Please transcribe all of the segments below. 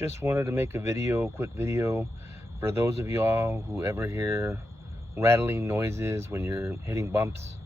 Just wanted to make a video, quick video, for those of y'all who ever hear rattling noises when you're hitting bumps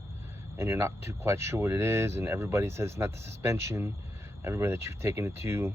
and you're not too quite sure what it is, and everybody says it's not the suspension, everybody that you've taken it to.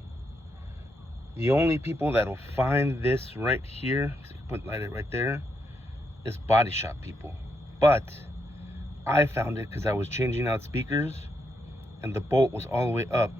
The only people that will find this right here, so you can light it right there, is body shop people. But I found it because I was changing out speakers and the bolt was all the way up.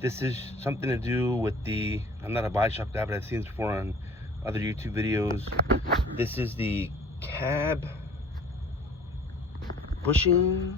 This is something to do with the, I'm not a body shop guy, but I've seen this before on other YouTube videos. This is the cab bushing.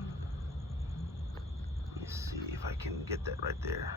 Let me see if I can get that right there.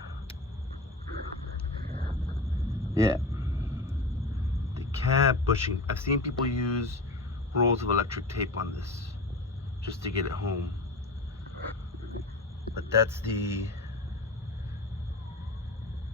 Yeah, the cab bushing. I've seen people use rolls of electric tape on this just to get it home, but that's the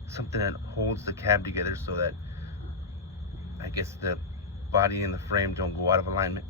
something that holds the cab together so that I guess the body and the frame don't go out of alignment.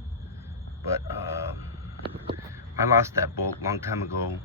But I lost that bolt a long time ago,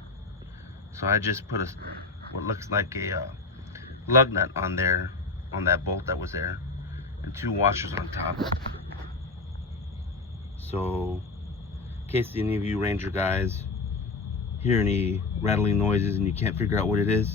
so I just put what looks like a lug nut on there, on that bolt that was there, and 2 washers on top. So in case any of you Ranger guys hear any rattling noises and you can't figure out what it is,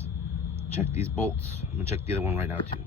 check these bolts. I'm gonna check the other one right now too.